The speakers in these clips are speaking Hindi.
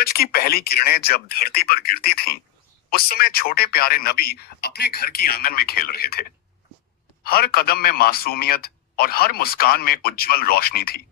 सूरज की पहली किरणें जब धरती पर गिरती थीं, उस समय छोटे प्यारे नबी अपने घर की आंगन में खेल रहे थे। हर कदम में मासूमियत और हर मुस्कान में उज्जवल रोशनी थी।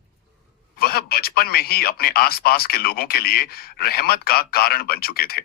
वह बचपन में ही अपने आसपास के लोगों के लिए रहमत का कारण बन चुके थे।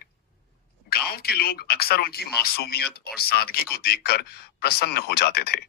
गांव के लोग अक्सर उनकी मासूमियत और सादगी को देखकर प्रसन्न हो जाते थे।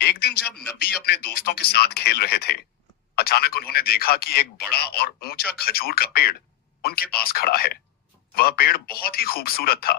एक दिन जब नबी अपने दोस्तों के साथ खेल रहे थे, अचानक उन्होंने देखा कि एक बड़ा और ऊंचा खजूर का पेड़ उनके पास खड़ा है। वह पेड़ बहुत ही खूबसूरत था।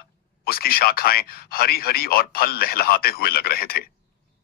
उसकी शाखाएं हरी हरी और फल लहलहाते हुए लग रहे थे।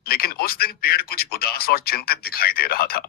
लेकिन उस दिन पेड़ कुछ उदास और चिंतित दिखाई दे रहा था।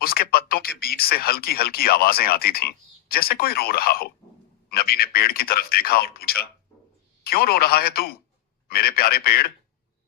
उसके पत्तों के बीच से हल्की हल्की आवाजें आती थीं, जैसे कोई रो रहा हो। नबी ने पेड़ की तरफ देखा और पूछा, क्यों रो रहा है तू, मेरे प्यारे पेड़?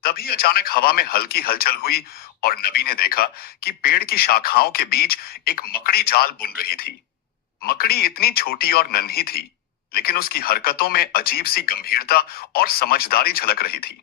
तभी अचानक हवा में हल्की हलचल हुई और नबी ने देखा कि पेड़ की शाखाओं के बीच एक मकड़ी जाल बुन रही थी। मकड़ी इतनी छोटी और नन्ही थी, लेकिन उसकी हरकतों में अजीब सी गंभीरता और समझदारी झलक रही थी।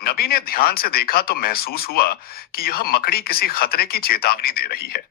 नबी ने ध्यान से देखा तो महसूस हुआ कि यह मकड़ी किसी खतरे की चेतावनी दे रही है।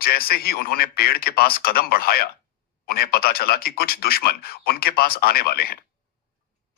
जैसे ही उन्होंने पेड़ के पास कदम बढ़ाया, उन्हें पता चला कि कुछ दुश्मन उनके पास आने वाले हैं।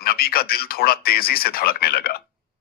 नबी का दिल थोड़ा तेजी से धड़कने लगा,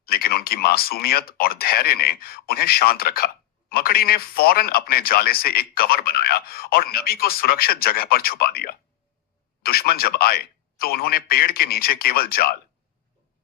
लेकिन उनकी मासूमियत और धैर्य ने उन्हें शांत रखा। मकड़ी ने फौरन अपने जाले से एक कवर बनाया और नबी को सुरक्षित जगह पर छुपा दिया। दुश्मन जब आए तो उन्होंने पेड़ के नीचे केवल जाल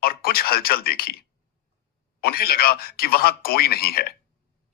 और कुछ हलचल देखी। उन्हें लगा कि वहां कोई नहीं है।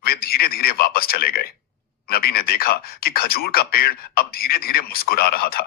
वे धीरे धीरे वापस चले गए। नबी ने देखा कि खजूर का पेड़ अब धीरे धीरे मुस्कुरा रहा था।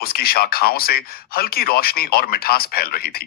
उसकी शाखाओं से हल्की रोशनी और मिठास फैल रही थी।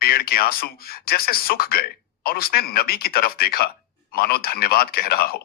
पेड़ के आंसू जैसे सूख गए और उसने नबी की तरफ देखा, मानो धन्यवाद कह रहा हो।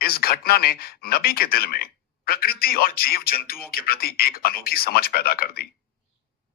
इस घटना ने नबी के दिल में प्रकृति और जीव जंतुओं के प्रति एक अनोखी समझ पैदा कर दी।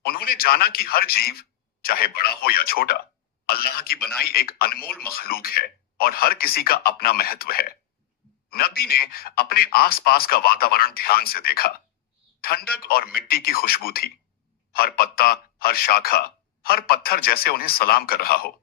उन्होंने जाना कि हर जीव, चाहे बड़ा हो या छोटा, अल्लाह की बनाई एक अनमोल मखलूक है और हर किसी का अपना महत्व है। नबी ने अपने आसपास का वातावरण ध्यान से देखा। ठंडक और मिट्टी की खुशबू थी। हर पत्ता, हर शाखा, हर पत्थर जैसे उन्हें सलाम कर रहा हो।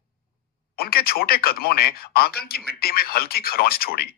उनके छोटे कदमों ने आंगन की मिट्टी में हल्की खरोंच छोड़ी,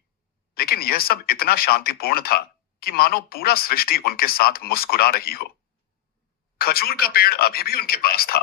लेकिन यह सब इतना शांतिपूर्ण था कि मानो पूरा सृष्टि उनके साथ मुस्कुरा रही हो। खजूर का पेड़ अभी भी उनके पास था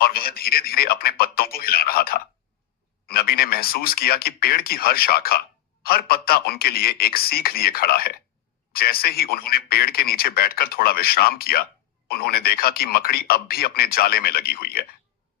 और वह धीरे धीरे अपने पत्तों को हिला रहा था। नबी ने महसूस किया कि पेड़ की हर शाखा, हर पत्ता उनके लिए एक सीख लिए खड़ा है। जैसे ही उन्होंने पेड़ के नीचे बैठकर थोड़ा विश्राम किया, उन्होंने देखा कि मकड़ी अब भी अपने जाले में लगी हुई है।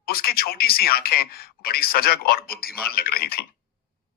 उसकी छोटी सी आंखें बड़ी सजग और बुद्धिमान लग रही थीं।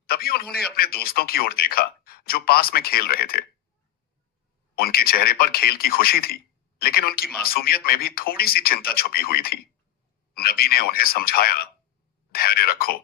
तभी उन्होंने अपने दोस्तों की ओर देखा, जो पास में खेल रहे थे। उनके चेहरे पर खेल की खुशी थी, लेकिन उनकी मासूमियत में भी थोड़ी सी चिंता छुपी हुई थी। नबी ने उन्हें समझाया, धैर्य रखो,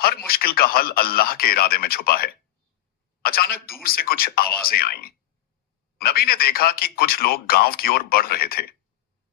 हर मुश्किल का हल अल्लाह के इरादे में छुपा है। अचानक दूर से कुछ आवाजें आईं। नबी ने देखा कि कुछ लोग गांव की ओर बढ़ रहे थे।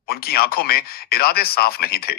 उनकी आंखों में इरादे साफ नहीं थे,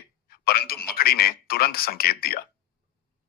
परंतु मकड़ी ने तुरंत संकेत दिया।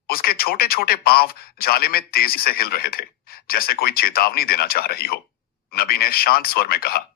उसके छोटे छोटे पांव जाले में तेजी से हिल रहे थे, जैसे कोई चेतावनी देना चाह रही हो। नबी ने शांत स्वर में कहा,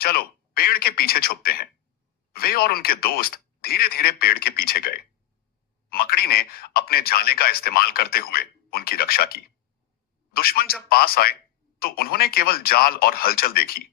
चलो पेड़ के पीछे छुपते हैं। वे और उनके दोस्त धीरे धीरे पेड़ के पीछे गए। मकड़ी ने अपने जाले का इस्तेमाल करते हुए उनकी रक्षा की। दुश्मन जब पास आए तो उन्होंने केवल जाल और हलचल देखी।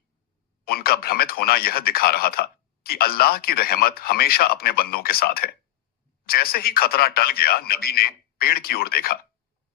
उनका भ्रमित होना यह दिखा रहा था कि अल्लाह की रहमत हमेशा अपने बंदों के साथ है। जैसे ही खतरा टल गया, नबी ने पेड़ की ओर देखा।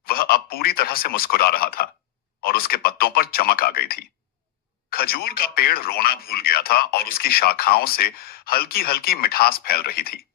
वह अब पूरी तरह से मुस्कुरा रहा था और उसके पत्तों पर चमक आ गई थी। खजूर का पेड़ रोना भूल गया था और उसकी शाखाओं से हल्की हल्की मिठास फैल रही थी।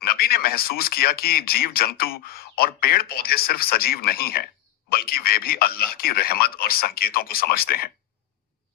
नबी ने महसूस किया कि जीव जंतु और पेड़ पौधे सिर्फ सजीव नहीं हैं, बल्कि वे भी अल्लाह की रहमत और संकेतों को समझते हैं।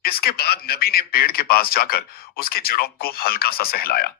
इसके बाद नबी ने पेड़ के पास जाकर उसकी जड़ों को हल्का सा सहलाया।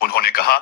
उन्होंने कहा,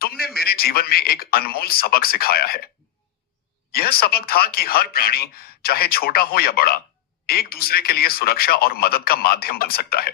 तुमने मेरे जीवन में एक अनमोल सबक सिखाया है। यह सबक था कि हर प्राणी, चाहे छोटा हो या बड़ा, एक दूसरे के लिए सुरक्षा और मदद का माध्यम बन सकता है।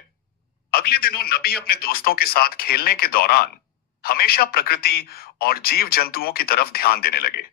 अगले दिनों नबी अपने दोस्तों के साथ खेलने के दौरान हमेशा प्रकृति और जीव जंतुओं की तरफ ध्यान देने लगे।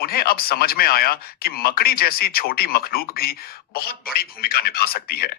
उन्हें अब समझ में आया कि मकड़ी जैसी छोटी मखलूक भी बहुत बड़ी भूमिका निभा सकती है।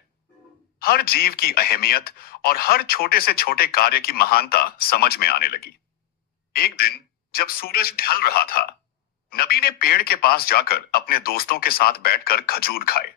हर जीव की अहमियत और हर छोटे से छोटे कार्य की महानता समझ में आने लगी। एक दिन जब सूरज ढल रहा था, नबी ने पेड़ के पास जाकर अपने दोस्तों के साथ बैठकर खजूर खाए।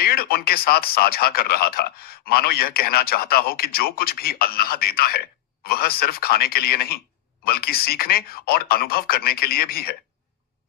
पेड़ उनके साथ साझा कर रहा था, मानो यह कहना चाहता हो कि जो कुछ भी अल्लाह देता है वह सिर्फ खाने के लिए नहीं, बल्कि सीखने और अनुभव करने के लिए भी है।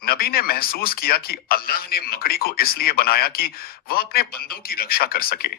नबी ने महसूस किया कि अल्लाह ने मकड़ी को इसलिए बनाया कि वह अपने बंदों की रक्षा कर सके।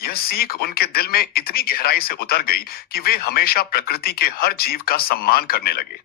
यह सीख उनके दिल में इतनी गहराई से उतर गई कि वे हमेशा प्रकृति के हर जीव का सम्मान करने लगे।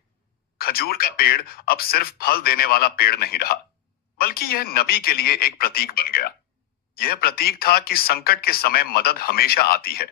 खजूर का पेड़ अब सिर्फ फल देने वाला पेड़ नहीं रहा, बल्कि यह नबी के लिए एक प्रतीक बन गया। यह प्रतीक था कि संकट के समय मदद हमेशा आती है,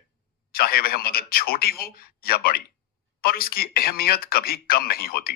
चाहे वह मदद छोटी हो या बड़ी, पर उसकी अहमियत कभी कम नहीं होती।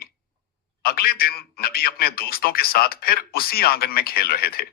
अगले दिन नबी अपने दोस्तों के साथ फिर उसी आंगन में खेल रहे थे।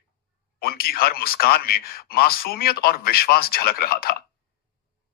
उनकी हर मुस्कान में मासूमियत और विश्वास झलक रहा था।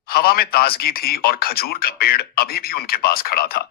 हवा में ताजगी थी और खजूर का पेड़ अभी भी उनके पास खड़ा था।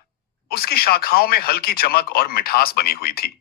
उसकी शाखाओं में हल्की चमक और मिठास बनी हुई थी।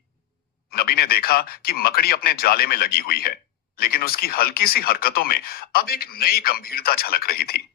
नबी ने देखा कि मकड़ी अपने जाले में लगी हुई है, लेकिन उसकी हल्की सी हरकतों में अब एक नई गंभीरता झलक रही थी।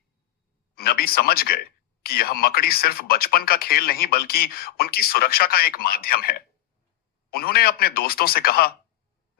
नबी समझ गए कि यह मकड़ी सिर्फ बचपन का खेल नहीं, बल्कि उनकी सुरक्षा का एक माध्यम है। उन्होंने अपने दोस्तों से कहा,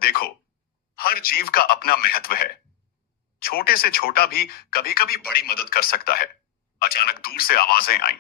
देखो, हर जीव का अपना महत्व है। छोटे से छोटा भी कभी कभी बड़ी मदद कर सकता है। अचानक दूर से आवाजें आईं।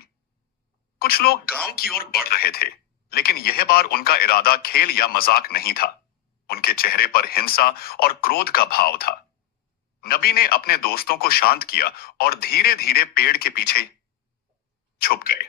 कुछ लोग गांव की ओर बढ़ रहे थे, लेकिन यह बार उनका इरादा खेल या मजाक नहीं था। उनके चेहरे पर हिंसा और क्रोध का भाव था। नबी ने अपने दोस्तों को शांत किया और धीरे धीरे पेड़ के पीछे छुप गए।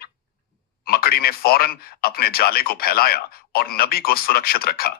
मकड़ी ने फौरन अपने जाले को फैलाया और नबी को सुरक्षित रखा।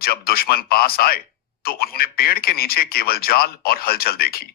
जब दुश्मन पास आए तो उन्होंने पेड़ के नीचे केवल जाल और हलचल देखी।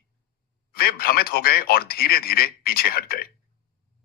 वे भ्रमित हो गए और धीरे धीरे पीछे हट गए।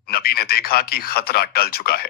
नबी ने देखा कि खतरा टल चुका है।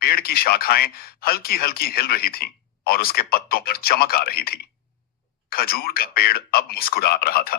पेड़ की शाखाएं हल्की हल्की हिल रही थीं और उसके पत्तों पर चमक आ रही थी। खजूर का पेड़ अब मुस्कुरा रहा था।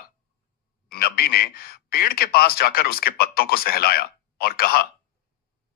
नबी ने पेड़ के पास जाकर उसके पत्तों को सहलाया और कहा,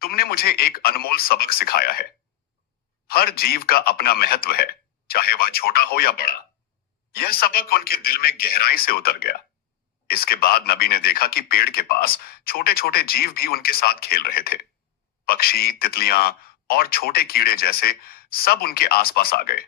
तुमने मुझे एक अनमोल सबक सिखाया है। हर जीव का अपना महत्व है, चाहे वह छोटा हो या बड़ा। यह सबक उनके दिल में गहराई से उतर गया। इसके बाद नबी ने देखा कि पेड़ के पास छोटे छोटे जीव भी उनके साथ खेल रहे थे। पक्षी, तितलियां और छोटे कीड़े जैसे सब उनके आसपास आ गए।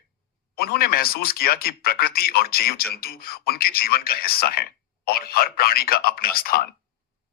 उन्होंने महसूस किया कि प्रकृति और जीव जंतु उनके जीवन का हिस्सा हैं और हर प्राणी का अपना स्थान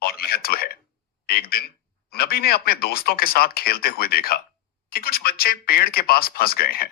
और महत्व है। एक दिन नबी ने अपने दोस्तों के साथ खेलते हुए देखा कि कुछ बच्चे पेड़ के पास फंस गए हैं।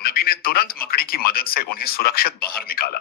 नबी ने तुरंत मकड़ी की मदद से उन्हें सुरक्षित बाहर निकाला।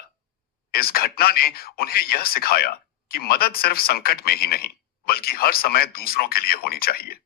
इस घटना ने उन्हें यह सिखाया कि मदद सिर्फ संकट में ही नहीं, बल्कि हर समय दूसरों के लिए होनी चाहिए।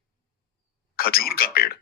खजूर का पेड़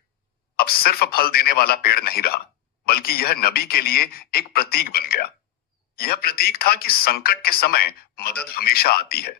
अब सिर्फ फल देने वाला पेड़ नहीं रहा, बल्कि यह नबी के लिए एक प्रतीक बन गया। यह प्रतीक था कि संकट के समय मदद हमेशा आती है,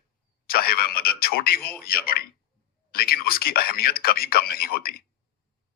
चाहे वह मदद छोटी हो या बड़ी, लेकिन उसकी अहमियत कभी कम नहीं होती।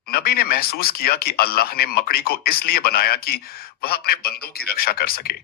नबी ने महसूस किया कि अल्लाह ने मकड़ी को इसलिए बनाया कि वह अपने बंदों की रक्षा कर सके।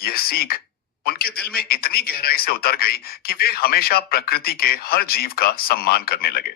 यह सीख उनके दिल में इतनी गहराई से उतर गई कि वे हमेशा प्रकृति के हर जीव का सम्मान करने लगे।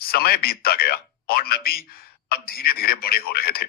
समय बीतता गया और नबी अब धीरे धीरे बड़े हो रहे थे।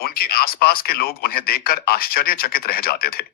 उनके आसपास के लोग उन्हें देखकर आश्चर्यचकित रह जाते थे।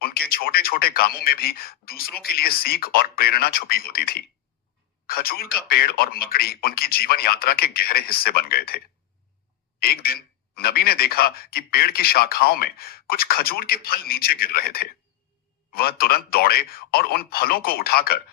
उनके छोटे छोटे कामों में भी दूसरों के लिए सीख और प्रेरणा छुपी होती थी। खजूर का पेड़ और मकड़ी उनकी जीवन यात्रा के गहरे हिस्से बन गए थे। एक दिन नबी ने देखा कि पेड़ की शाखाओं में कुछ खजूर के फल नीचे गिर रहे थे। वह तुरंत दौड़े और उन फलों को उठाकर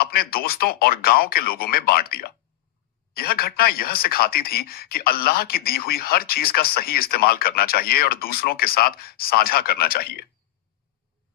अपने दोस्तों और गांव के लोगों में बांट दिया। यह घटना यह सिखाती थी कि अल्लाह की दी हुई हर चीज का सही इस्तेमाल करना चाहिए और दूसरों के साथ साझा करना चाहिए।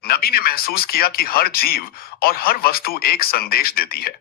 नबी ने महसूस किया कि हर जीव और हर वस्तु एक संदेश देती है।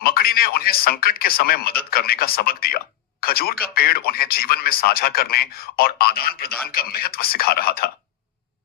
मकड़ी ने उन्हें संकट के समय मदद करने का सबक दिया। खजूर का पेड़ उन्हें जीवन में साझा करने और आदान प्रदान का महत्व सिखा रहा था।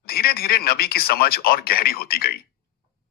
धीरे धीरे नबी की समझ और गहरी होती गई।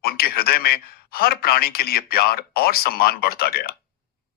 उनके हृदय में हर प्राणी के लिए प्यार और सम्मान बढ़ता गया।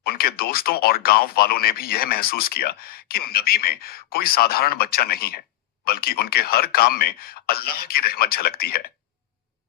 उनके दोस्तों और गांव वालों ने भी यह महसूस किया कि नबी में कोई साधारण बच्चा नहीं है, बल्कि उनके हर काम में अल्लाह की रहमत झलकती है।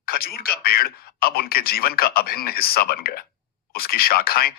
खजूर का पेड़ अब उनके जीवन का अभिन्न हिस्सा बन गया। उसकी शाखाएं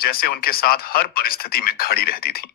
जैसे उनके साथ हर परिस्थिति में खड़ी रहती थीं।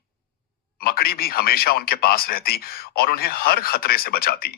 मकड़ी भी हमेशा उनके पास रहती और उन्हें हर खतरे से बचाती।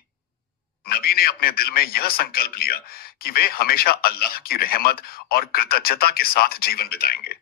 नबी ने अपने दिल में यह संकल्प लिया कि वे हमेशा अल्लाह की रहमत और कृतज्ञता के साथ जीवन बिताएंगे।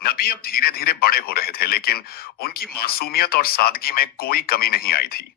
नबी अब धीरे धीरे बड़े हो रहे थे, लेकिन उनकी मासूमियत और सादगी में कोई कमी नहीं आई थी।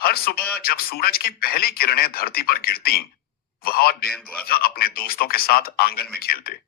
हर सुबह जब सूरज की पहली किरणें धरती पर गिरती, वह और गेंदबाज अपने दोस्तों के साथ आंगन में खेलते।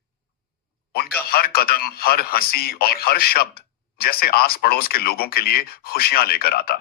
उनका हर कदम, हर हंसी और हर शब्द जैसे आस पड़ोस के लोगों के लिए खुशियां लेकर आता।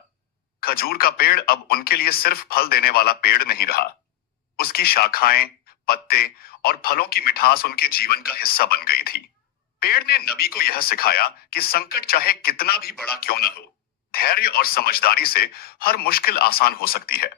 खजूर का पेड़ अब उनके लिए सिर्फ फल देने वाला पेड़ नहीं रहा। उसकी शाखाएं, पत्ते और फलों की मिठास उनके जीवन का हिस्सा बन गई थी। पेड़ ने नबी को यह सिखाया कि संकट चाहे कितना भी बड़ा क्यों न हो, धैर्य और समझदारी से हर मुश्किल आसान हो सकती है।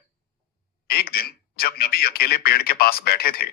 एक दिन जब नबी अकेले पेड़ के पास बैठे थे,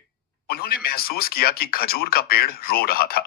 उन्होंने महसूस किया कि खजूर का पेड़ रो रहा था।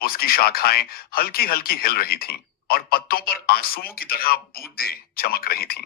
उसकी शाखाएं हल्की हल्की हिल रही थीं और पत्तों पर आंसुओं की तरह बूंदें चमक रही थीं।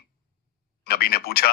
नबी ने पूछा,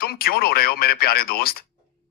तुम क्यों रो रहे हो मेरे प्यारे दोस्त?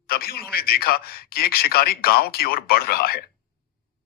तभी उन्होंने देखा कि एक शिकारी गांव की ओर बढ़ रहा है।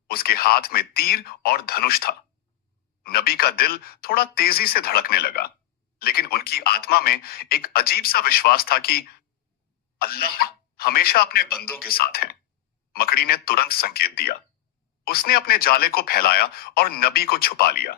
उसके हाथ में तीर और धनुष था। नबी का दिल थोड़ा तेजी से धड़कने लगा, लेकिन उनकी आत्मा में एक अजीब सा विश्वास था कि अल्लाह हमेशा अपने बंदों के साथ है। मकड़ी ने तुरंत संकेत दिया। उसने अपने जाले को फैलाया और नबी को छुपा लिया।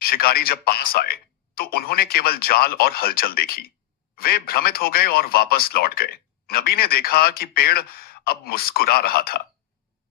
शिकारी जब पास आए तो उन्होंने केवल जाल और हलचल देखी। वे भ्रमित हो गए और वापस लौट गए। नबी ने देखा कि पेड़ अब मुस्कुरा रहा था।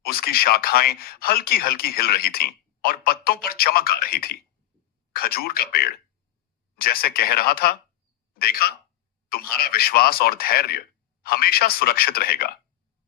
उसकी शाखाएं हल्की हल्की हिल रही थीं और पत्तों पर चमक आ रही थी। खजूर का पेड़ जैसे कह रहा था, देखा, तुम्हारा विश्वास और धैर्य हमेशा सुरक्षित रहेगा।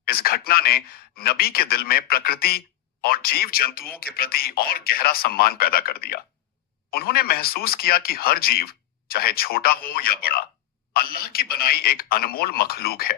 इस घटना ने नबी के दिल में प्रकृति और जीव जंतुओं के प्रति और गहरा सम्मान पैदा कर दिया। उन्होंने महसूस किया कि हर जीव, चाहे छोटा हो या बड़ा, अल्लाह की बनाई एक अनमोल मखलूक है।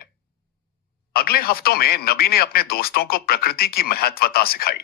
अगले हफ्तों में नबी ने अपने दोस्तों को प्रकृति की महत्वता सिखाई।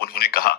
उन्होंने कहा,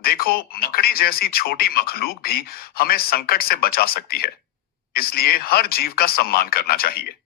देखो, मकड़ी जैसी छोटी मखलूक भी हमें संकट से बचा सकती है, इसलिए हर जीव का सम्मान करना चाहिए।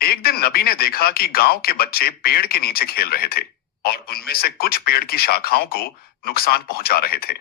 एक दिन नबी ने देखा कि गांव के बच्चे पेड़ के नीचे खेल रहे थे और उनमें से कुछ पेड़ की शाखाओं को नुकसान पहुंचा रहे थे।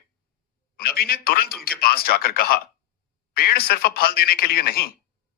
नबी ने तुरंत उनके पास जाकर कहा, पेड़ सिर्फ फल देने के लिए नहीं,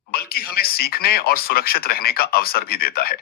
बल्कि हमें सीखने और सुरक्षित रहने का अवसर भी देता है।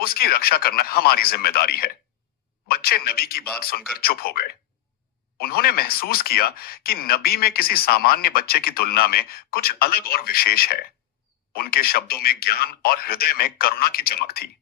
उसकी रक्षा करना हमारी जिम्मेदारी है। बच्चे नबी की बात सुनकर चुप हो गए। उन्होंने महसूस किया कि नबी में किसी सामान्य बच्चे की तुलना में कुछ अलग और विशेष है। उनके शब्दों में ज्ञान और हृदय में करुणा की चमक थी।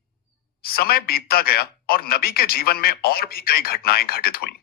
समय बीतता गया और नबी के जीवन में और भी कई घटनाएं घटित हुईं।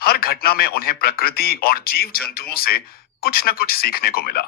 हर घटना में उन्हें प्रकृति और जीव जंतुओं से कुछ न कुछ सीखने को मिला।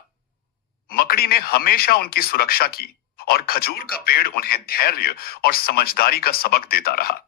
मकड़ी ने हमेशा उनकी सुरक्षा की और खजूर का पेड़ उन्हें धैर्य और समझदारी का सबक देता रहा।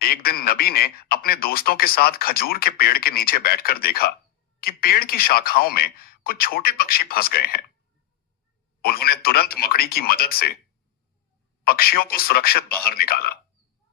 एक दिन नबी ने अपने दोस्तों के साथ खजूर के पेड़ के नीचे बैठकर देखा कि पेड़ की शाखाओं में कुछ छोटे पक्षी फंस गए हैं। उन्होंने तुरंत मकड़ी की मदद से पक्षियों को सुरक्षित बाहर निकाला।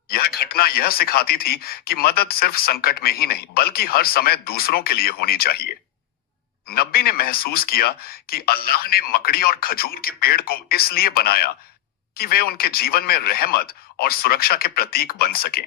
यह घटना यह सिखाती थी कि मदद सिर्फ संकट में ही नहीं, बल्कि हर समय दूसरों के लिए होनी चाहिए। नबी ने महसूस किया कि अल्लाह ने मकड़ी और खजूर के पेड़ को इसलिए बनाया कि वे उनके जीवन में रहमत और सुरक्षा के प्रतीक बन सकें।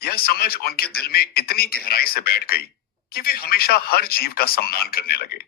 यह समझ उनके दिल में इतनी गहराई से बैठ गई कि वे हमेशा हर जीव का सम्मान करने लगे।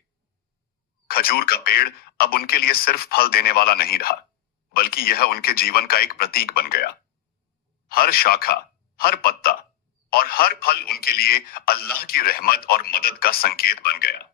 खजूर का पेड़ अब उनके लिए सिर्फ फल देने वाला नहीं रहा, बल्कि यह उनके जीवन का एक प्रतीक बन गया। हर शाखा, हर पत्ता और हर फल उनके लिए अल्लाह की रहमत और मदद का संकेत बन गया।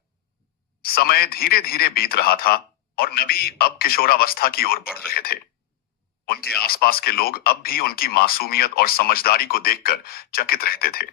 समय धीरे धीरे बीत रहा था और नबी अब किशोरावस्था की ओर बढ़ रहे थे। उनके आसपास के लोग अब भी उनकी मासूमियत और समझदारी को देखकर चकित रहते थे।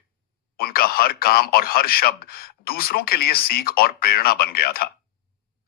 उनका हर काम और हर शब्द दूसरों के लिए सीख और प्रेरणा बन गया था।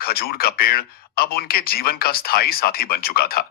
खजूर का पेड़ अब उनके जीवन का स्थायी साथी बन चुका था।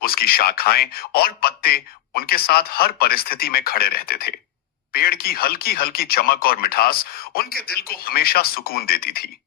उसकी शाखाएं और पत्ते उनके साथ हर परिस्थिति में खड़े रहते थे। पेड़ की हल्की हल्की चमक और मिठास उनके दिल को हमेशा सुकून देती थी।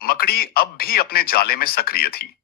मकड़ी अब भी अपने जाले में सक्रिय थी,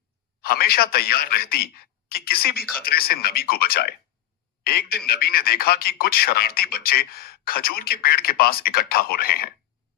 हमेशा तैयार रहती कि किसी भी खतरे से नबी को बचाए। एक दिन नबी ने देखा कि कुछ शरारती बच्चे खजूर के पेड़ के पास इकट्ठा हो रहे हैं।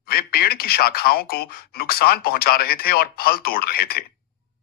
वे पेड़ की शाखाओं को नुकसान पहुंचा रहे थे और फल तोड़ रहे थे।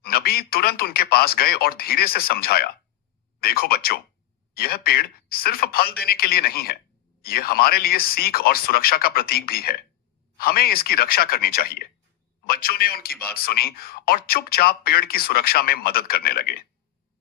नबी तुरंत उनके पास गए और धीरे से समझाया, देखो बच्चों, यह पेड़ सिर्फ फल देने के लिए नहीं है, यह हमारे लिए सीख और सुरक्षा का प्रतीक भी है। हमें इसकी रक्षा करनी चाहिए। बच्चों ने उनकी बात सुनी और चुपचाप पेड़ की सुरक्षा में मदद करने लगे।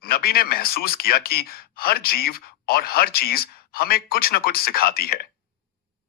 नबी ने महसूस किया कि हर जीव और हर चीज हमें कुछ न कुछ सिखाती है।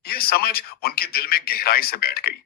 यह समझ उनके दिल में गहराई से बैठ गई।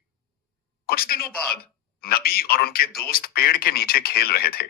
कुछ दिनों बाद नबी और उनके दोस्त पेड़ के नीचे खेल रहे थे।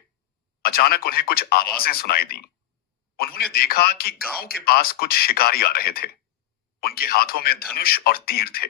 अचानक उन्हें कुछ आवाजें सुनाई दी। उन्होंने देखा कि गांव के पास कुछ शिकारी आ रहे थे। उनके हाथों में धनुष और तीर थे।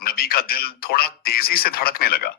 नबी का दिल थोड़ा तेजी से धड़कने लगा,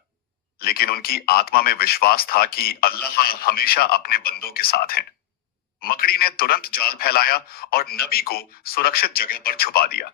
लेकिन उनकी आत्मा में विश्वास था कि अल्लाह हमेशा अपने बंदों के साथ है। मकड़ी ने तुरंत जाल फैलाया और नबी को सुरक्षित जगह पर छुपा दिया।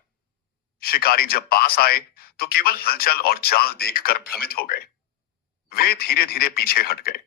शिकारी जब पास आए तो केवल हलचल और जाल देखकर भ्रमित हो गए। वे धीरे धीरे पीछे हट गए।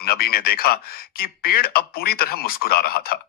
नबी ने देखा कि पेड़ अब पूरी तरह मुस्कुरा रहा था।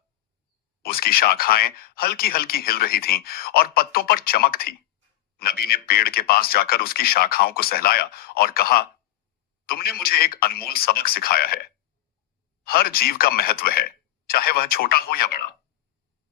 उसकी शाखाएं हल्की हल्की हिल रही थीं और पत्तों पर चमक थी। नबी ने पेड़ के पास जाकर उसकी शाखाओं को सहलाया और कहा, तुमने मुझे एक अनमोल सबक सिखाया है। हर जीव का महत्व है, चाहे वह छोटा हो या बड़ा।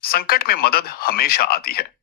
संकट में मदद हमेशा आती है।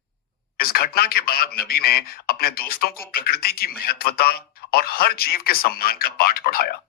इस घटना के बाद नबी ने अपने दोस्तों को प्रकृति की महत्वता और हर जीव के सम्मान का पाठ पढ़ाया।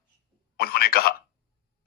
उन्होंने कहा,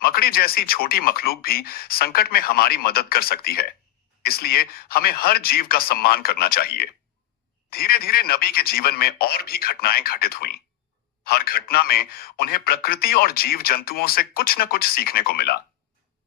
मकड़ी जैसी छोटी मखलूक भी संकट में हमारी मदद कर सकती है, इसलिए हमें हर जीव का सम्मान करना चाहिए। धीरे धीरे नबी के जीवन में और भी घटनाएं घटित हुईं। हर घटना में उन्हें प्रकृति और जीव जंतुओं से कुछ न कुछ सीखने को मिला।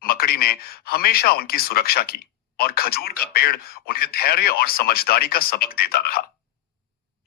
मकड़ी ने हमेशा उनकी सुरक्षा की और खजूर का पेड़ उन्हें धैर्य और समझदारी का सबक देता रहा।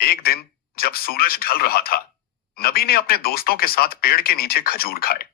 एक दिन जब सूरज ढल रहा था, नबी ने अपने दोस्तों के साथ पेड़ के नीचे खजूर खाए।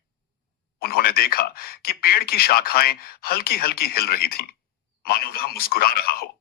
उन्होंने देखा कि पेड़ की शाखाएं हल्की हल्की हिल रही थीं, मानो वह मुस्कुरा रहा हो।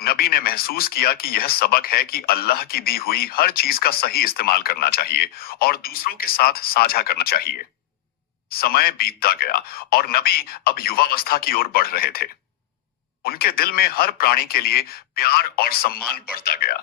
नबी ने महसूस किया कि यह सबक है कि अल्लाह की दी हुई हर चीज का सही इस्तेमाल करना चाहिए और दूसरों के साथ साझा करना चाहिए। समय बीतता गया और नबी अब युवावस्था की ओर बढ़ रहे थे। उनके दिल में हर प्राणी के लिए प्यार और सम्मान बढ़ता गया।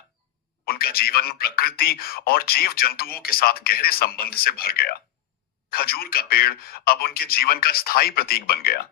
उनका जीवन प्रकृति और जीव जंतुओं के साथ गहरे संबंध से भर गया। खजूर का पेड़ अब उनके जीवन का स्थायी प्रतीक बन गया।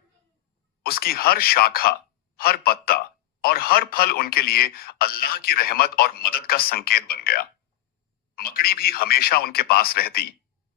उसकी हर शाखा, हर पत्ता और हर फल उनके लिए अल्लाह की रहमत और मदद का संकेत बन गया। मकड़ी भी हमेशा उनके पास रहती,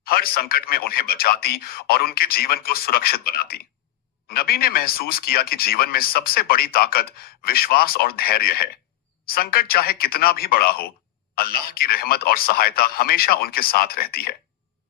हर संकट में उन्हें बचाती और उनके जीवन को सुरक्षित बनाती। नबी ने महसूस किया कि जीवन में सबसे बड़ी ताकत विश्वास और धैर्य है। संकट चाहे कितना भी बड़ा हो, अल्लाह की रहमत और सहायता हमेशा उनके साथ रहती है।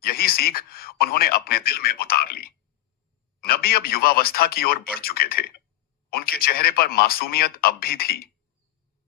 यही सीख उन्होंने अपने दिल में उतार ली। नबी अब युवावस्था की ओर बढ़ चुके थे। उनके चेहरे पर मासूमियत अब भी थी,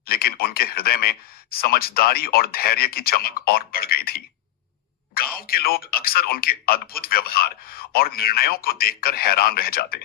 लेकिन उनके हृदय में समझदारी और धैर्य की चमक और बढ़ गई थी। गांव के लोग अक्सर उनके अद्भुत व्यवहार और निर्णयों को देखकर हैरान रह जाते।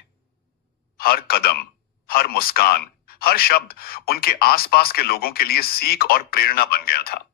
हर कदम, हर मुस्कान, हर शब्द उनके आसपास के लोगों के लिए सीख और प्रेरणा बन गया था।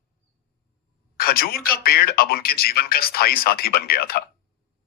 खजूर का पेड़ अब उनके जीवन का स्थायी साथी बन गया था।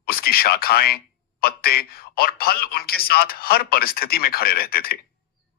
उसकी शाखाएं, पत्ते और फल उनके साथ हर परिस्थिति में खड़े रहते थे।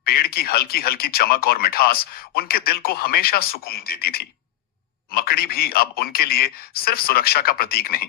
पेड़ की हल्की हल्की चमक और मिठास उनके दिल को हमेशा सुकून देती थी। मकड़ी भी अब उनके लिए सिर्फ सुरक्षा का प्रतीक नहीं,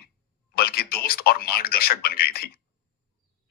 बल्कि दोस्त और मार्गदर्शक बन गई थी।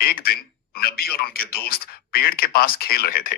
एक दिन नबी और उनके दोस्त पेड़ के पास खेल रहे थे।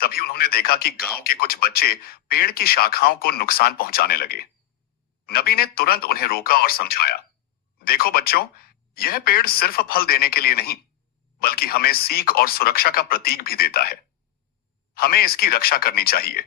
तभी उन्होंने देखा कि गांव के कुछ बच्चे पेड़ की शाखाओं को नुकसान पहुंचाने लगे। नबी ने तुरंत उन्हें रोका और समझाया, देखो बच्चों, यह पेड़ सिर्फ फल देने के लिए नहीं, बल्कि हमें सीख और सुरक्षा का प्रतीक भी देता है। हमें इसकी रक्षा करनी चाहिए।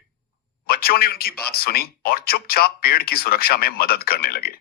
बच्चों ने उनकी बात सुनी और चुपचाप पेड़ की सुरक्षा में मदद करने लगे।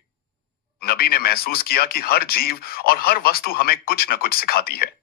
नबी ने महसूस किया कि हर जीव और हर वस्तु हमें कुछ न कुछ सिखाती है।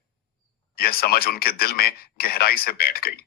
यह समझ उनके दिल में गहराई से बैठ गई।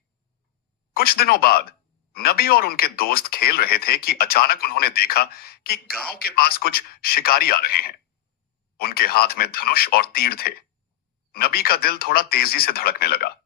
कुछ दिनों बाद नबी और उनके दोस्त खेल रहे थे कि अचानक उन्होंने देखा कि गांव के पास कुछ शिकारी आ रहे हैं। उनके हाथ में धनुष और तीर थे। नबी का दिल थोड़ा तेजी से धड़कने लगा,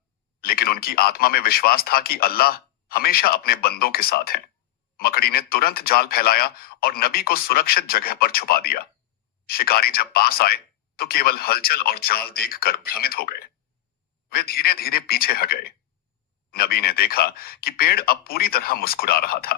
लेकिन उनकी आत्मा में विश्वास था कि अल्लाह हमेशा अपने बंदों के साथ है। मकड़ी ने तुरंत जाल फैलाया और नबी को सुरक्षित जगह पर छुपा दिया। शिकारी जब पास आए तो केवल हलचल और जाल देखकर भ्रमित हो गए। वे धीरे धीरे पीछे हट गए। नबी ने देखा कि पेड़ अब पूरी तरह मुस्कुरा रहा था।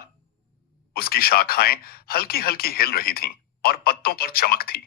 उसकी शाखाएं हल्की हल्की हिल रही थीं और पत्तों पर चमक थी।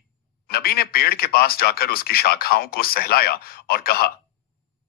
नबी ने पेड़ के पास जाकर उसकी शाखाओं को सहलाया और कहा,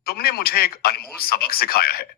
तुमने मुझे एक अनमोल सबक सिखाया है।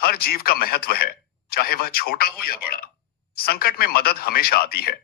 हर जीव का महत्व है, चाहे वह छोटा हो या बड़ा। संकट में मदद हमेशा आती है।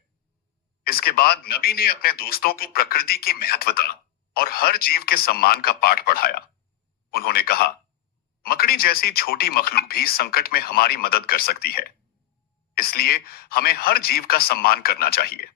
इसके बाद नबी ने अपने दोस्तों को प्रकृति की महत्वता और हर जीव के सम्मान का पाठ पढ़ाया। उन्होंने कहा, मकड़ी जैसी छोटी मखलूक भी संकट में हमारी मदद कर सकती है, इसलिए हमें हर जीव का सम्मान करना चाहिए।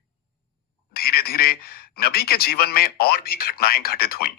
धीरे धीरे नबी के जीवन में और भी घटनाएं घटित हुईं।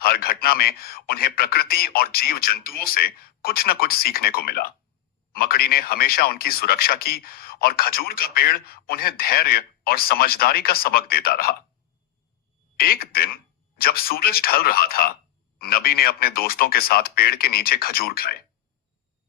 हर घटना में उन्हें प्रकृति और जीव जंतुओं से कुछ न कुछ सीखने को मिला। मकड़ी ने हमेशा उनकी सुरक्षा की और खजूर का पेड़ उन्हें धैर्य और समझदारी का सबक देता रहा। एक दिन जब सूरज ढल रहा था, नबी ने अपने दोस्तों के साथ पेड़ के नीचे खजूर खाए।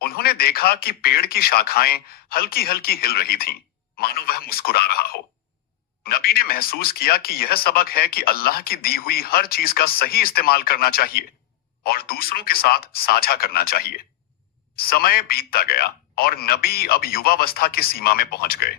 उन्होंने देखा कि पेड़ की शाखाएं हल्की हल्की हिल रही थीं, मानो वह मुस्कुरा रहा हो। नबी ने महसूस किया कि यह सबक है कि अल्लाह की दी हुई हर चीज का सही इस्तेमाल करना चाहिए और दूसरों के साथ साझा करना चाहिए। समय बीतता गया और नबी अब युवावस्था की सीमा में पहुंच गए।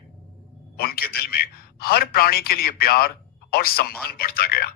उनके दिल में हर प्राणी के लिए प्यार और सम्मान बढ़ता गया।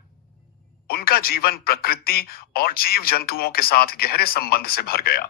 उनका जीवन प्रकृति और जीव जंतुओं के साथ गहरे संबंध से भर गया।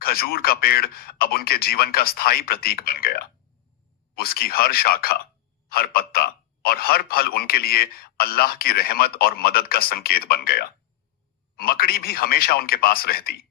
खजूर का पेड़ अब उनके जीवन का स्थायी प्रतीक बन गया। उसकी हर शाखा, हर पत्ता और हर फल उनके लिए अल्लाह की रहमत और मदद का संकेत बन गया। मकड़ी भी हमेशा उनके पास रहती,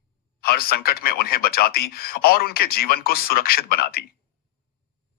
हर संकट में उन्हें बचाती और उनके जीवन को सुरक्षित बनाती।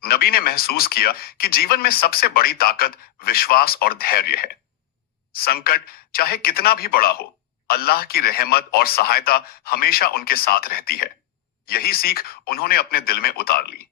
नबी ने महसूस किया कि जीवन में सबसे बड़ी ताकत विश्वास और धैर्य है। संकट चाहे कितना भी बड़ा हो, अल्लाह की रहमत और सहायता हमेशा उनके साथ रहती है। यही सीख उन्होंने अपने दिल में उतार ली।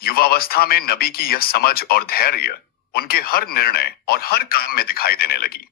युवावस्था में नबी की यह समझ और धैर्य उनके हर निर्णय और हर काम में दिखाई देने लगी।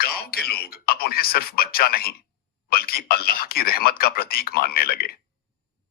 गांव के लोग अब उन्हें सिर्फ बच्चा नहीं, बल्कि अल्लाह की रहमत का प्रतीक मानने लगे।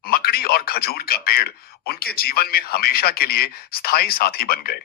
मकड़ी और खजूर का पेड़ उनके जीवन में हमेशा के लिए स्थायी साथी बन गए।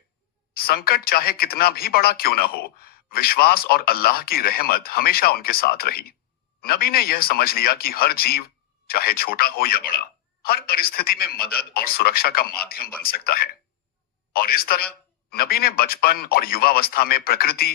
संकट चाहे कितना भी बड़ा क्यों न हो, विश्वास और अल्लाह की रहमत हमेशा उनके साथ रही। नबी ने यह समझ लिया कि हर जीव, चाहे छोटा हो या बड़ा, हर परिस्थिति में मदद और सुरक्षा का माध्यम बन सकता है। और इस तरह नबी ने बचपन और युवावस्था में प्रकृति,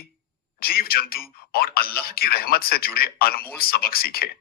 जीव जंतु और अल्लाह की रहमत से जुड़े अनमोल सबक सीखे।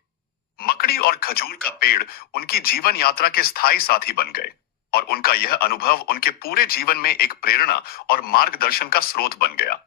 मकड़ी और खजूर का पेड़ उनकी जीवन यात्रा के स्थायी साथी बन गए और उनका यह अनुभव उनके पूरे जीवन में एक प्रेरणा और मार्गदर्शन का स्रोत बन गया।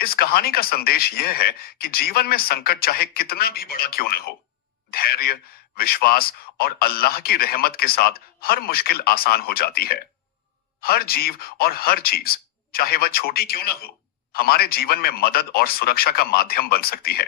इस कहानी का संदेश यह है कि जीवन में संकट चाहे कितना भी बड़ा क्यों न हो, धैर्य, विश्वास और अल्लाह की रहमत के साथ हर मुश्किल आसान हो जाती है। हर जीव और हर चीज, चाहे वह छोटी क्यों न हो, हमारे जीवन में मदद और सुरक्षा का माध्यम बन सकती है।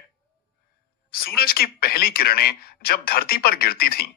सूरज की पहली किरणें जब धरती पर गिरती थीं,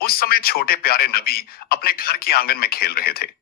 उस समय छोटे प्यारे नबी अपने घर के आंगन में खेल रहे थे।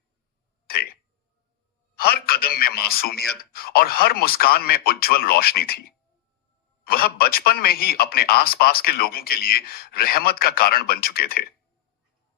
हर कदम में मासूमियत और हर मुस्कान में उज्जवल रोशनी थी। वह बचपन में ही अपने आसपास के लोगों के लिए रहमत का कारण बन चुके थे।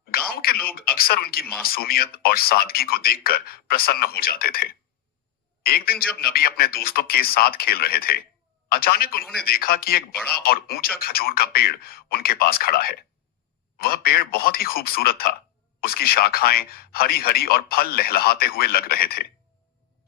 गांव के लोग अक्सर उनकी मासूमियत और सादगी को देखकर प्रसन्न हो जाते थे। एक दिन जब नबी अपने दोस्तों के साथ खेल रहे थे, अचानक उन्होंने देखा कि एक बड़ा और ऊंचा खजूर का पेड़ उनके पास खड़ा है। वह पेड़ बहुत ही खूबसूरत था। उसकी शाखाएं हरी हरी और फल लहलहाते हुए लग रहे थे।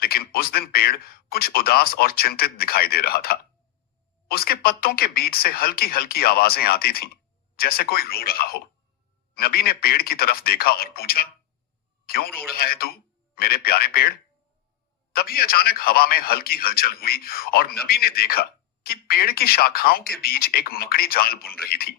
लेकिन उस दिन पेड़ कुछ उदास और चिंतित दिखाई दे रहा था। उसके पत्तों के बीच से हल्की हल्की आवाजें आती थीं, जैसे कोई रो रहा हो। नबी ने पेड़ की तरफ देखा और पूछा, क्यों रो रहा है तू, मेरे प्यारे पेड़? तभी अचानक हवा में हल्की हलचल हुई और नबी ने देखा कि पेड़ की शाखाओं के बीच एक मकड़ी जाल बुन रही थी।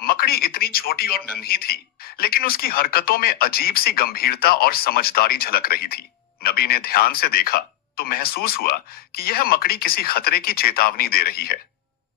मकड़ी इतनी छोटी और नन्ही थी, लेकिन उसकी हरकतों में अजीब सी गंभीरता और समझदारी झलक रही थी। नबी ने ध्यान से देखा तो महसूस हुआ कि यह मकड़ी किसी खतरे की चेतावनी दे रही है।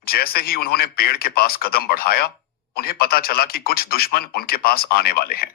जैसे ही उन्होंने पेड़ के पास कदम बढ़ाया, उन्हें पता चला कि कुछ दुश्मन उनके पास आने वाले हैं।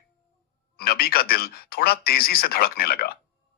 नबी का दिल थोड़ा तेजी से धड़कने लगा,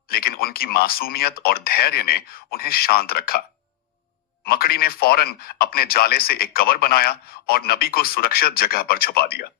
लेकिन उनकी मासूमियत और धैर्य ने उन्हें शांत रखा। मकड़ी ने फौरन अपने जाले से एक कवर बनाया और नबी को सुरक्षित जगह पर छुपा दिया।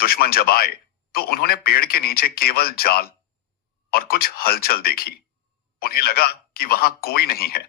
दुश्मन जब आए तो उन्होंने पेड़ के नीचे केवल जाल और कुछ हलचल देखी। उन्हें लगा कि वहां कोई नहीं है।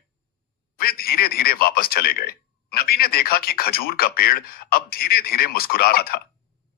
वे धीरे धीरे वापस चले गए। नबी ने देखा कि खजूर का पेड़ अब धीरे धीरे मुस्कुरा रहा था।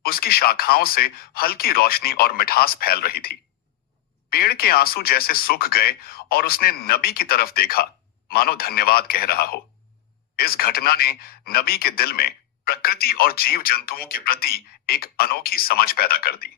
उसकी शाखाओं से हल्की रोशनी और मिठास फैल रही थी। पेड़ के आंसू जैसे सूख गए और उसने नबी की तरफ देखा, मानो धन्यवाद कह रहा हो। इस घटना ने नबी के दिल में प्रकृति और जीव जंतुओं के प्रति एक अनोखी समझ पैदा कर दी।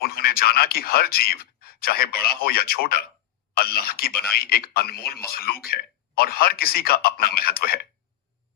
उन्होंने जाना कि हर जीव, चाहे बड़ा हो या छोटा, अल्लाह की बनाई एक अनमोल मखलूक है और हर किसी का अपना महत्व है।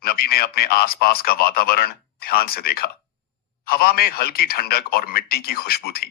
नबी ने अपने आसपास का वातावरण ध्यान से देखा। हवा में हल्की ठंडक और मिट्टी की खुशबू थी।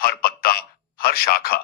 हर पत्ता, हर शाखा,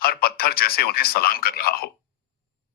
हर पत्थर जैसे उन्हें सलाम कर रहा हो।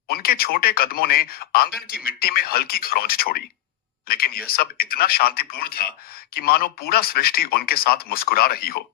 उनके छोटे कदमों ने आंगन की मिट्टी में हल्की खरोंच छोड़ी, लेकिन यह सब इतना शांतिपूर्ण था कि मानो पूरा सृष्टि उनके साथ मुस्कुरा रही हो।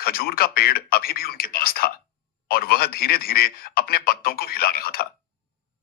खजूर का पेड़ अभी भी उनके पास था और वह धीरे धीरे अपने पत्तों को हिला रहा था।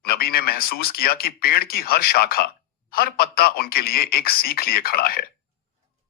नबी ने महसूस किया कि पेड़ की हर शाखा, हर पत्ता उनके लिए एक सीख लिए खड़ा है।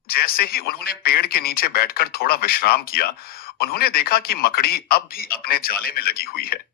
जैसे ही उन्होंने पेड़ के नीचे बैठकर थोड़ा विश्राम किया, उन्होंने देखा कि मकड़ी अब भी अपने जाले में लगी हुई है।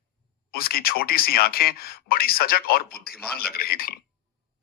उसकी छोटी सी आंखें बड़ी सजग और बुद्धिमान लग रही थीं।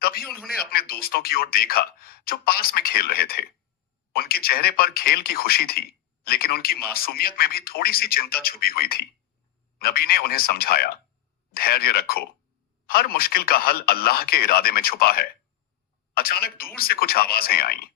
तभी उन्होंने अपने दोस्तों की ओर देखा, जो पास में खेल रहे थे। उनके चेहरे पर खेल की खुशी थी, लेकिन उनकी मासूमियत में भी थोड़ी सी चिंता छुपी हुई थी। नबी ने उन्हें समझाया, धैर्य रखो, हर मुश्किल का हल अल्लाह के इरादे में छुपा है। अचानक दूर से कुछ आवाजें आईं।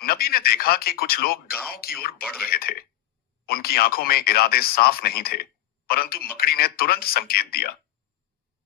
नबी ने देखा कि कुछ लोग गांव की ओर बढ़ रहे थे। उनकी आंखों में इरादे साफ नहीं थे, परंतु मकड़ी ने तुरंत संकेत दिया।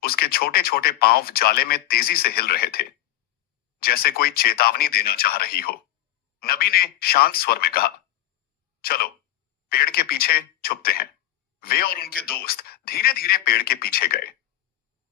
उसके छोटे छोटे पांव जाले में तेजी से हिल रहे थे, जैसे कोई चेतावनी देना चाह रही हो। नबी ने शांत स्वर में कहा, चलो पेड़ के पीछे छुपते हैं। वे और उनके दोस्त धीरे धीरे पेड़ के पीछे गए।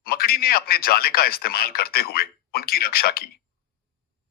मकड़ी ने अपने जाले का इस्तेमाल करते हुए उनकी रक्षा की।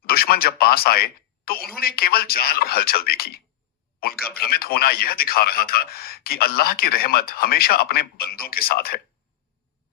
दुश्मन जब पास आए तो उन्होंने केवल जाल और हलचल देखी। उनका भ्रमित होना यह दिखा रहा था कि अल्लाह की रहमत हमेशा अपने बंदों के साथ है।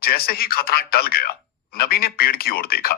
जैसे ही खतरा टल गया, नबी ने पेड़ की ओर देखा।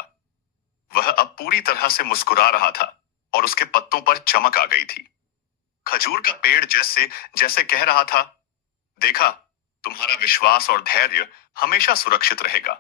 वह अब पूरी तरह से मुस्कुरा रहा था और उसके पत्तों पर चमक आ गई थी। खजूर का पेड़ जैसे जैसे कह रहा था, देखा, तुम्हारा विश्वास और धैर्य हमेशा सुरक्षित रहेगा।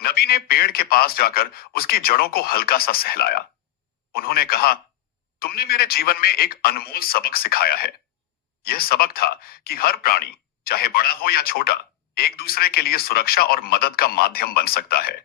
नबी ने पेड़ के पास जाकर उसकी जड़ों को हल्का सा सहलाया। उन्होंने कहा, तुमने मेरे जीवन में एक अनमोल सबक सिखाया है। यह सबक था कि हर प्राणी, चाहे बड़ा हो या छोटा, एक दूसरे के लिए सुरक्षा और मदद का माध्यम बन सकता है।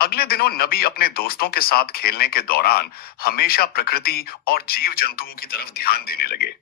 अगले दिनों नबी अपने दोस्तों के साथ खेलने के दौरान हमेशा प्रकृति और जीव जंतुओं की तरफ ध्यान देने लगे।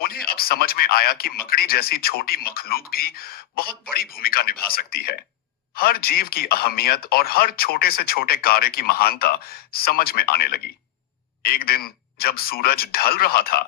उन्हें अब समझ में आया कि मकड़ी जैसी छोटी मखलूक भी बहुत बड़ी भूमिका निभा सकती है। हर जीव की अहमियत और हर छोटे से छोटे कार्य की महानता समझ में आने लगी। एक दिन जब सूरज ढल रहा था,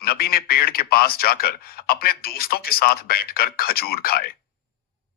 नबी ने पेड़ के पास जाकर अपने दोस्तों के साथ बैठकर खजूर खाए।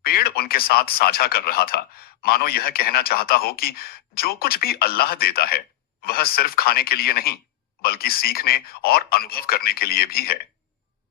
पेड़ उनके साथ साझा कर रहा था, मानो यह कहना चाहता हो कि जो कुछ भी अल्लाह देता है, वह सिर्फ खाने के लिए नहीं, बल्कि सीखने और अनुभव करने के लिए भी है।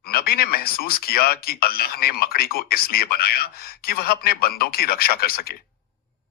नबी ने महसूस किया कि अल्लाह ने मकड़ी को इसलिए बनाया कि वह अपने बंदों की रक्षा कर सके।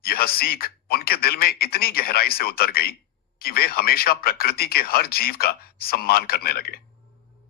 यह सीख उनके दिल में इतनी गहराई से उतर गई कि वे हमेशा प्रकृति के हर जीव का सम्मान करने लगे।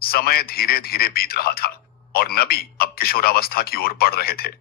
समय धीरे धीरे बीत रहा था और नबी अब किशोरावस्था की ओर बढ़ रहे थे।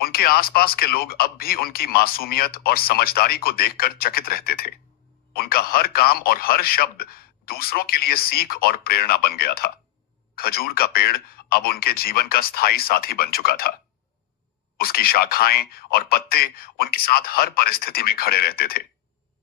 उनके आसपास के लोग अब भी उनकी मासूमियत और समझदारी को देखकर चकित रहते थे। उनका हर काम और हर शब्द दूसरों के लिए सीख और प्रेरणा बन गया था। खजूर का पेड़ अब उनके जीवन का स्थायी साथी बन चुका था। उसकी शाखाएं और पत्ते उनके साथ हर परिस्थिति में खड़े रहते थे।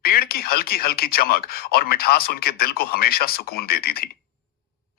पेड़ की हल्की हल्की चमक और मिठास उनके दिल को हमेशा सुकून देती थी।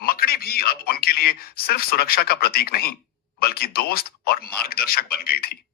मकड़ी भी अब उनके लिए सिर्फ सुरक्षा का प्रतीक नहीं, बल्कि दोस्त और मार्गदर्शक बन गई थी।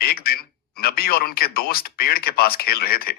एक दिन नबी और उनके दोस्त पेड़ के पास खेल रहे थे।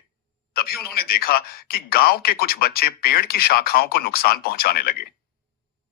तभी उन्होंने देखा कि गांव के कुछ बच्चे पेड़ की शाखाओं को नुकसान पहुंचाने लगे।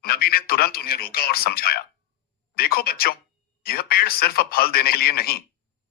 नबी ने तुरंत उन्हें रोका और समझाया, देखो बच्चों, यह पेड़ सिर्फ फल देने के लिए नहीं,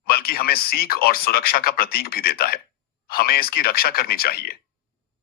बल्कि हमें सीख और सुरक्षा का प्रतीक भी देता है। हमें इसकी रक्षा करनी चाहिए।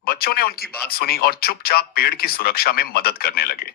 बच्चों ने उनकी बात सुनी और चुपचाप पेड़ की सुरक्षा में मदद करने लगे।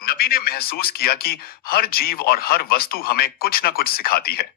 नबी ने महसूस किया कि हर जीव और हर वस्तु हमें कुछ न कुछ सिखाती है।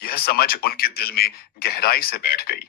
यह समझ उनके दिल में गहराई से बैठ गई।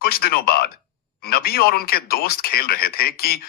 कुछ दिनों बाद नबी और उनके दोस्त खेल रहे थे कि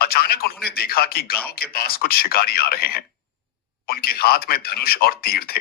अचानक उन्होंने देखा कि गांव के पास कुछ शिकारी आ रहे हैं। उनके हाथ में धनुष और तीर थे।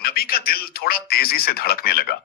नबी का दिल थोड़ा तेजी से धड़कने लगा,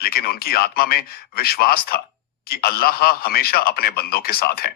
लेकिन उनकी आत्मा में विश्वास था कि अल्लाह हमेशा अपने बंदों के साथ है।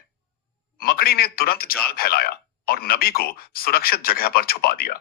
मकड़ी ने तुरंत जाल फैलाया और नबी को सुरक्षित जगह पर छुपा दिया।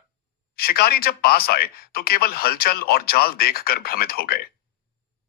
शिकारी जब पास आए तो केवल हलचल और जाल देखकर भ्रमित हो गए।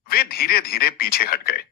वे धीरे धीरे पीछे हट गए।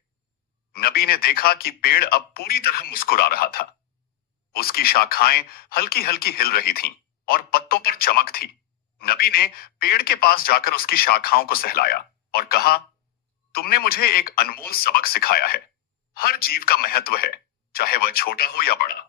नबी ने देखा कि पेड़ अब पूरी तरह मुस्कुरा रहा था। उसकी शाखाएं हल्की हल्की हिल रही थीं और पत्तों पर चमक थी। नबी ने पेड़ के पास जाकर उसकी शाखाओं को सहलाया और कहा, तुमने मुझे एक अनमोल सबक सिखाया है। हर जीव का महत्व है, चाहे वह छोटा हो या बड़ा।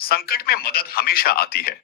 संकट में मदद हमेशा आती है।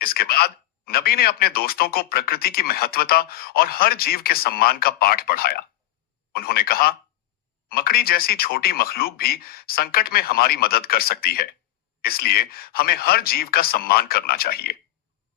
इसके बाद नबी ने अपने दोस्तों को प्रकृति की महत्वता और हर जीव के सम्मान का पाठ पढ़ाया। उन्होंने कहा, मकड़ी जैसी छोटी मखलूक भी संकट में हमारी मदद कर सकती है, इसलिए हमें हर जीव का सम्मान करना चाहिए।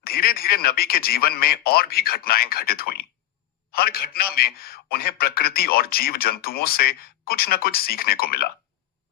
धीरे धीरे नबी के जीवन में और भी घटनाएं घटित हुईं। हर घटना में उन्हें प्रकृति और जीव जंतुओं से कुछ न कुछ सीखने को मिला।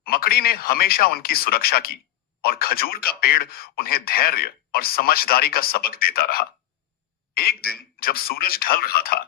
मकड़ी ने हमेशा उनकी सुरक्षा की और खजूर का पेड़ उन्हें धैर्य और समझदारी का सबक देता रहा। एक दिन जब सूरज ढल रहा था,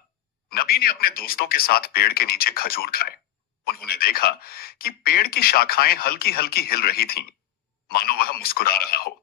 नबी ने अपने दोस्तों के साथ पेड़ के नीचे खजूर खाए। उन्होंने देखा कि पेड़ की शाखाएं हल्की हल्की हिल रही थीं, मानो वह मुस्कुरा रहा हो।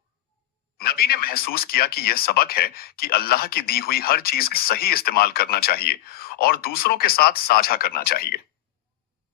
नबी ने महसूस किया कि यह सबक है कि अल्लाह की दी हुई हर चीज का सही इस्तेमाल करना चाहिए और दूसरों के साथ साझा करना चाहिए।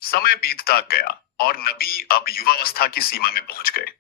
समय बीतता गया और नबी अब युवावस्था की सीमा में पहुंच गए।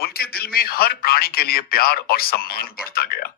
उनके दिल में हर प्राणी के लिए प्यार और सम्मान बढ़ता गया।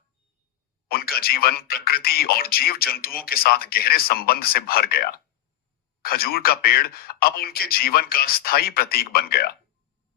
उनका जीवन प्रकृति और जीव जंतुओं के साथ गहरे संबंध से भर गया। खजूर का पेड़ अब उनके जीवन का स्थायी प्रतीक बन गया।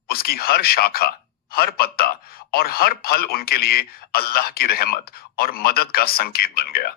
उसकी हर शाखा, हर पत्ता और हर फल उनके लिए अल्लाह की रहमत और मदद का संकेत बन गया।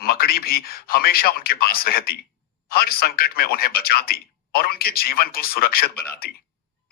मकड़ी भी हमेशा उनके पास रहती, हर संकट में उन्हें बचाती और उनके जीवन को सुरक्षित बनाती।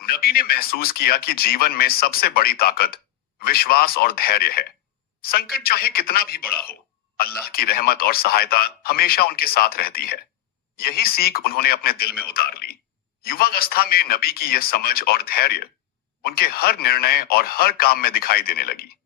नबी ने महसूस किया कि जीवन में सबसे बड़ी ताकत विश्वास और धैर्य है। संकट चाहे कितना भी बड़ा हो, अल्लाह की रहमत और सहायता हमेशा उनके साथ रहती है। यही सीख उन्होंने अपने दिल में उतार ली। युवावस्था में नबी की यह समझ और धैर्य उनके हर निर्णय और हर काम में दिखाई देने लगी।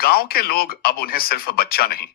गांव के लोग अब उन्हें सिर्फ बच्चा नहीं,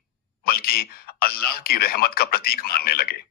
बल्कि अल्लाह की रहमत का प्रतीक मानने लगे।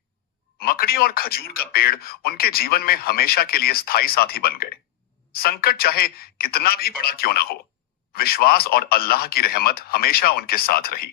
मकड़ी और खजूर का पेड़ उनके जीवन में हमेशा के लिए स्थायी साथी बन गए। संकट चाहे कितना भी बड़ा क्यों ना हो, विश्वास और अल्लाह की रहमत हमेशा उनके साथ रही।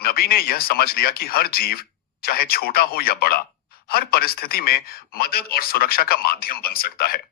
नबी ने यह समझ लिया कि हर जीव, चाहे छोटा हो या बड़ा, हर परिस्थिति में मदद और सुरक्षा का माध्यम बन सकता है।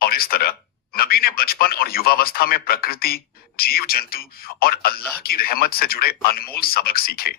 और इस तरह नबी ने बचपन और युवावस्था में प्रकृति, जीव जंतु और अल्लाह की रहमत से जुड़े अनमोल सबक सीखे।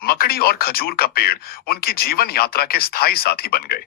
मकड़ी और खजूर का पेड़ उनकी जीवन यात्रा के स्थायी साथी बन गए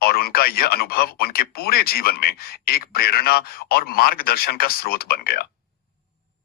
और उनका यह अनुभव उनके पूरे जीवन में एक प्रेरणा और मार्गदर्शन का स्रोत बन गया।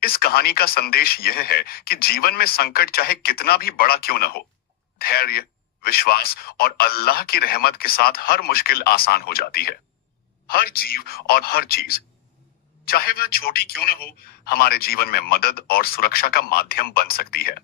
इस कहानी का संदेश यह है कि जीवन में संकट चाहे कितना भी बड़ा क्यों न हो, धैर्य, विश्वास और अल्लाह की रहमत के साथ हर मुश्किल आसान हो जाती है। हर जीव और हर चीज, चाहे वह छोटी क्यों न हो, हमारे जीवन में मदद और सुरक्षा का माध्यम बन सकती है।